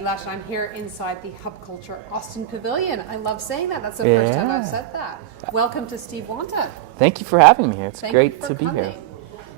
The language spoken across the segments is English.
Edie Lush. I'm here inside the Hub Culture Austin Pavilion. I love saying that. That's the first time I've said that. Welcome to Steve Wanta. Thank you for having me here. It's great to be here.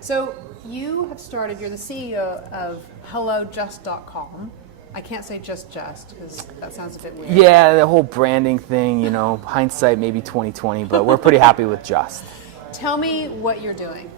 So you have started, you're the CEO of HelloJust.com. I can't say just because that sounds a bit weird. Yeah, the whole branding thing, you know, hindsight maybe 2020, but we're pretty happy with Just. Tell me what you're doing.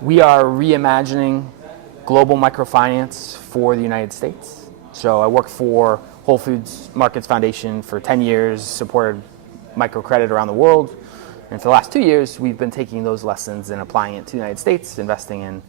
We are reimagining global microfinance for the United States. So I worked for Whole Foods Markets Foundation for 10 years, supported microcredit around the world. And for the last 2 years, we've been taking those lessons and applying it to the United States, investing in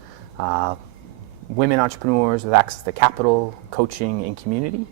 women entrepreneurs with access to capital, coaching, and community,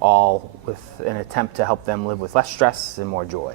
all with an attempt to help them live with less stress and more joy.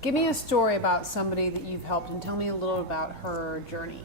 Give me a story about somebody that you've helped and tell me a little about her journey.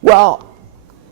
Well,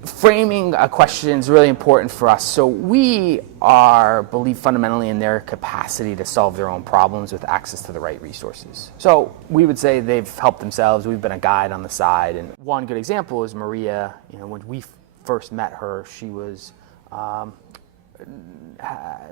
framing a question is really important for us. So we believe fundamentally in their capacity to solve their own problems with access to the right resources. So we would say they've helped themselves. We've been a guide on the side. And one good example is Maria. You know, when we first met her, she was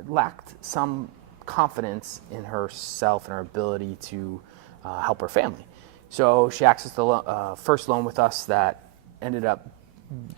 lacked some confidence in herself and her ability to help her family. So she accessed the first loan with us that ended up.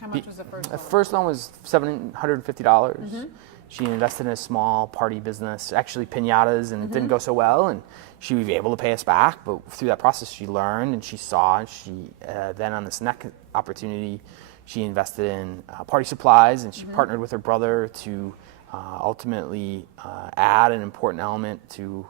How much was the first loan? The first loan was $750. She invested in a small party business, actually piñatas, and it didn't go so well. And she was able to pay us back, but through that process, she learned and she saw. And she then on this next opportunity, she invested in party supplies, and she partnered with her brother to ultimately add an important element to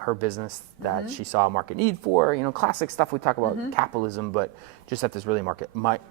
her business that she saw a market need for. You know, classic stuff we talk about capitalism, but just at this really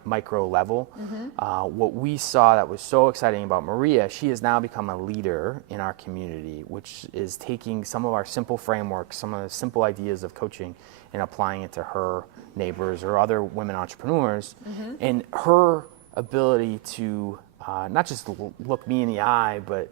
micro level. What we saw that was so exciting about Maria, she has now become a leader in our community, which is taking some of our simple frameworks, some of the simple ideas of coaching, and applying it to her neighbors or other women entrepreneurs. And her ability to not just look me in the eye, but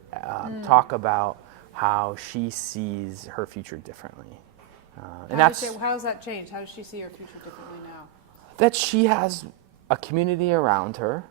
talk about how she sees her future differently. And how has that changed? How does she see her future differently now? That she has a community around her.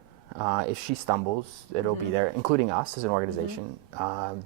If she stumbles, it'll be there, including us as an organization.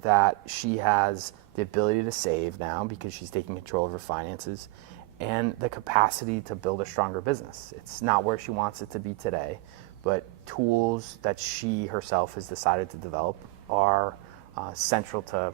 That she has the ability to save now because she's taking control of her finances, and the capacity to build a stronger business. It's not where she wants it to be today, but tools that she herself has decided to develop are central to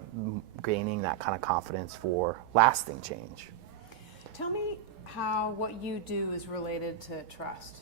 gaining that kind of confidence for lasting change. Tell me how what you do is related to trust.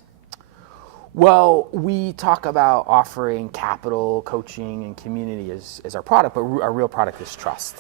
Well, we talk about offering capital, coaching, and community as our product, but our real product is trust.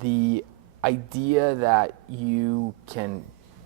The idea that you can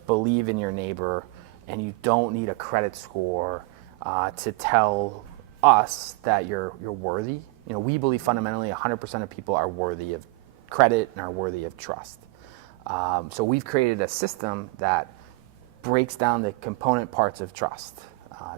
believe in your neighbor and you don't need a credit score to tell us that you're worthy. You know, we believe fundamentally 100% of people are worthy of credit and are worthy of trust. So we've created a system that breaks down the component parts of trust,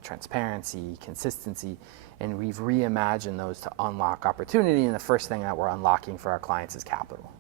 transparency, consistency, and we've reimagined those to unlock opportunity. And the first thing that we're unlocking for our clients is capital.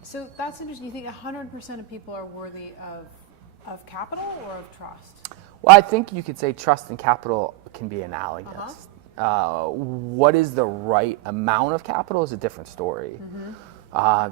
So that's interesting. You think 100% of people are worthy of capital or of trust? Well, I think you could say trust and capital can be analogous. What is the right amount of capital is a different story.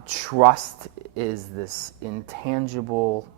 Trust is this intangible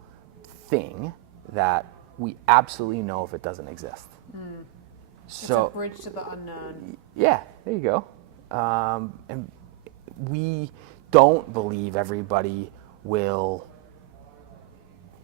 thing that we absolutely know if it doesn't exist. So, it's a bridge to the unknown. Yeah, there you go. And we don't believe everybody will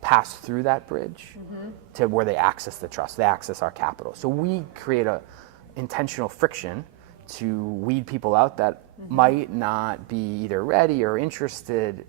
pass through that bridge to where they access the trust, they access our capital. So we create a intentional friction to weed people out that might not be either ready or interested,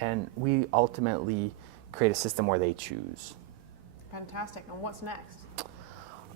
and we ultimately create a system where they choose. Fantastic. And what's next?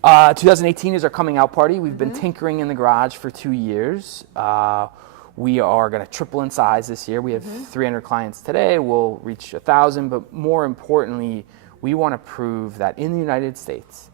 2018 is our coming out party. We've been tinkering in the garage for 2 years. We are going to triple in size this year. We have 300 clients today. We'll reach 1,000, but more importantly, we want to prove that in the United States,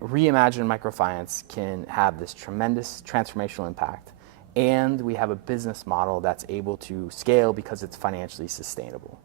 reimagined microfinance can have this tremendous transformational impact, and we have a business model that's able to scale because it's financially sustainable.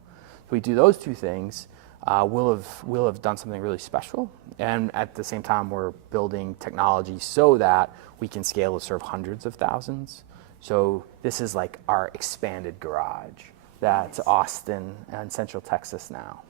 If we do those two things, we'll have done something really special. And at the same time, we're building technology so that we can scale to serve hundreds of thousands. So this is like our expanded garage that's Austin and Central Texas now.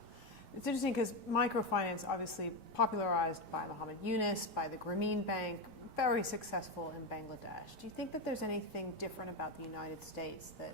It's interesting because microfinance, obviously popularized by Muhammad Yunus, by the Grameen Bank, very successful in Bangladesh. Do you think that there's anything different about the United States that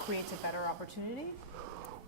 creates a better opportunity?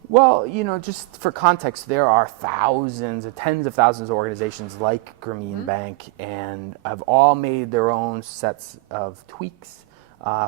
Well, just for context, there are thousands, tens of thousands of organizations like Grameen Bank, and have all made their own sets of tweaks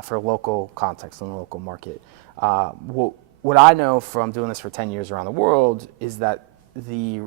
for local context and the local market. What I know from doing this for 10 years around the world is that the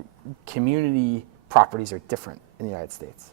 community properties are different in the United States.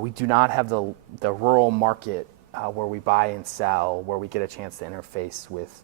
We do not have the rural market where we buy and sell, where we get a chance to interface with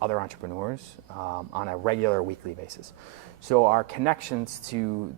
other entrepreneurs on a regular weekly basis. So our connections to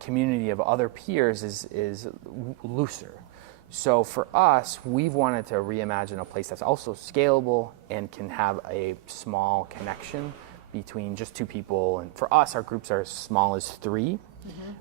community of other peers is looser. So for us, we've wanted to reimagine a place that's also scalable and can have a small connection between just two people. And for us, our groups are as small as 3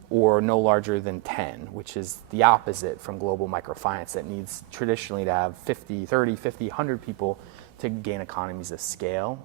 or no larger than 10, which is the opposite from global microfinance that needs traditionally to have 50, 30, 50, 100 people to gain economies of scale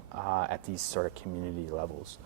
at these sort of community levels.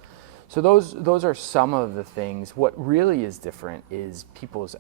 So those are some of the things. What really is different is people's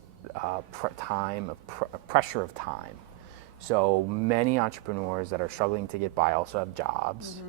pressure of time. So many entrepreneurs that are struggling to get by also have jobs.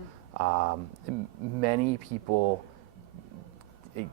Many people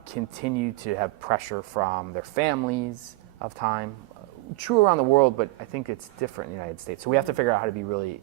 continue to have pressure from their families of time. True around the world, but I think it's different in the United States. So we have to figure out how to be really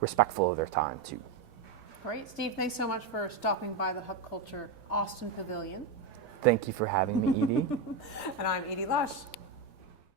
respectful of their time too. Great. Steve, thanks so much for stopping by the Hub Culture Austin Pavilion. Thank you for having me, Edie. And I'm Edie Lush.